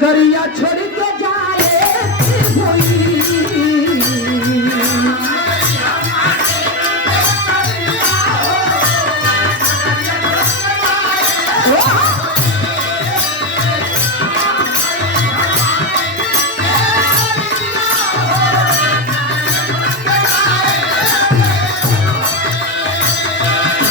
नगरिया छोड़ के जाए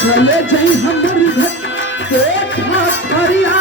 चले जाई हमर घर देखा फरिया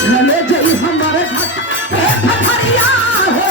चले जाई हमर घर देखा फरिया हो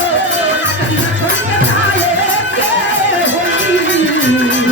छोड़ के जाए के होई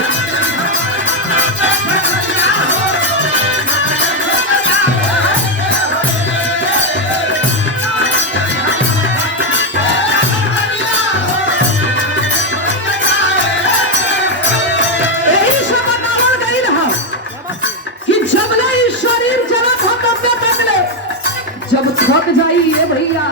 जब थक जाई ये भैया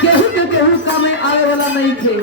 केहू के केहू कामे आए वाला नहीं थे।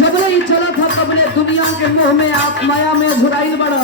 जब ही चला था कबले दुनिया के मोह में आप माया में झुराइल बड़ा,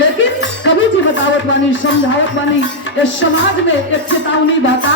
लेकिन कभी भी बतावत बानी समझावत बानी इस समाज में एक चेतावनी बाता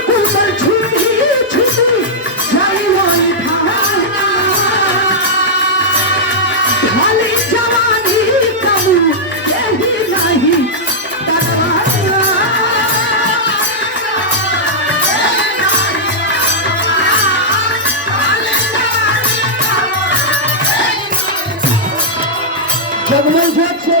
जगमल छे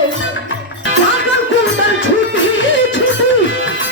पागल कुंडल छूटी छूटी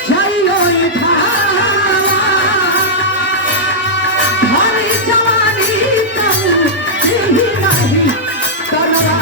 जाइयो था हरी जवानी कम यही नहीं करवा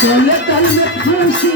चले तल में फांसी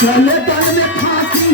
चले तल में फांसी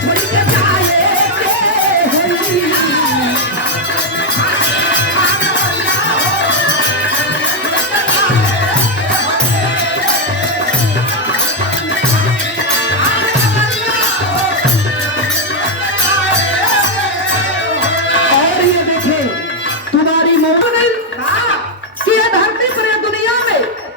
छोड़ के जाए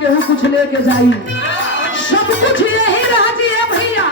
केहू कुछ लेके जाई, सब कुछ यही राजी है भैया।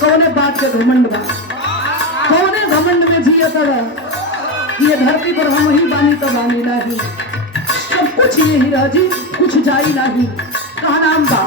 कौने बात के घमंड बा, कौने घमंड में जिए तरह ये धरती पर हम ही बानी तो बानी नहीं, सब कुछ यही राजी, कुछ जाई नहीं। कहा नाम बा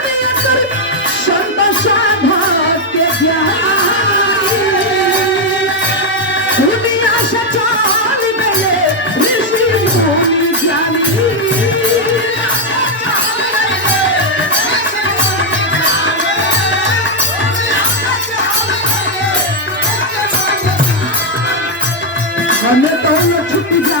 हमें तो छुट जा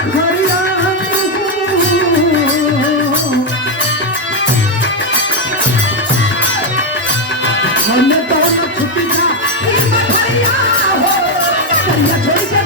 खरिया हमें तो छुट जा छोड़ के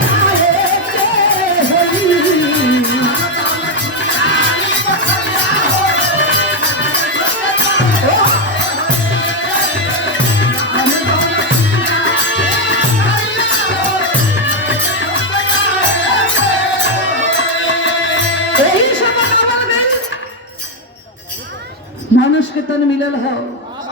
मानुष के तन मिलल है,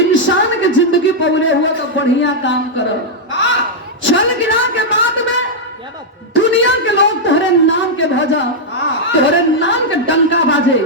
इंसान के जिंदगी पौले हुआ तो बढ़िया काम करो। चल गिरा के बाद में दुनिया के लोग तोहरे नाम के भजा, तोहरे नाम के डंका बाजे,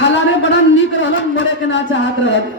फलाने बड़ा निक रहल, मरे के ना चाहत रहल।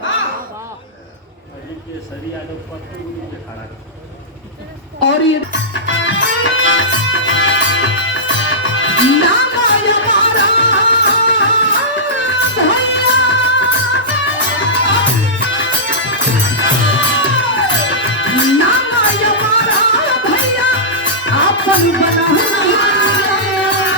और ये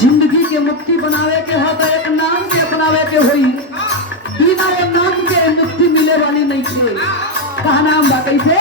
जिंदगी के मुक्ति बनावे के हो तो एक नाम के अपनावे के होई, बिना वो नाम के मुक्ति मिले वाली नहीं थे। कहा नाम बा कैसे?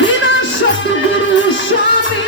बिना सतगुरु स्वामी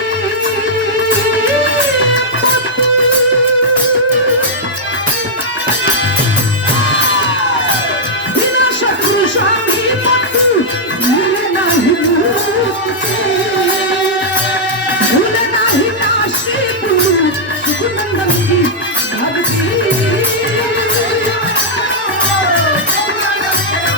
बिना सतगुरु स्वामी मिले नहीं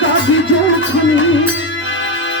का भी जोखनी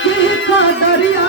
के का दरिया,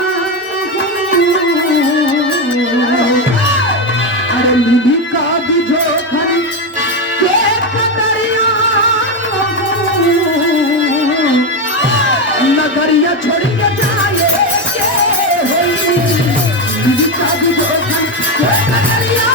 अरे निधि का भी जोखनी के का दरिया, नगरिया छोड़ के जाए निधि का भी जोखनी के का दरिया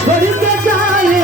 छोड़ के जाए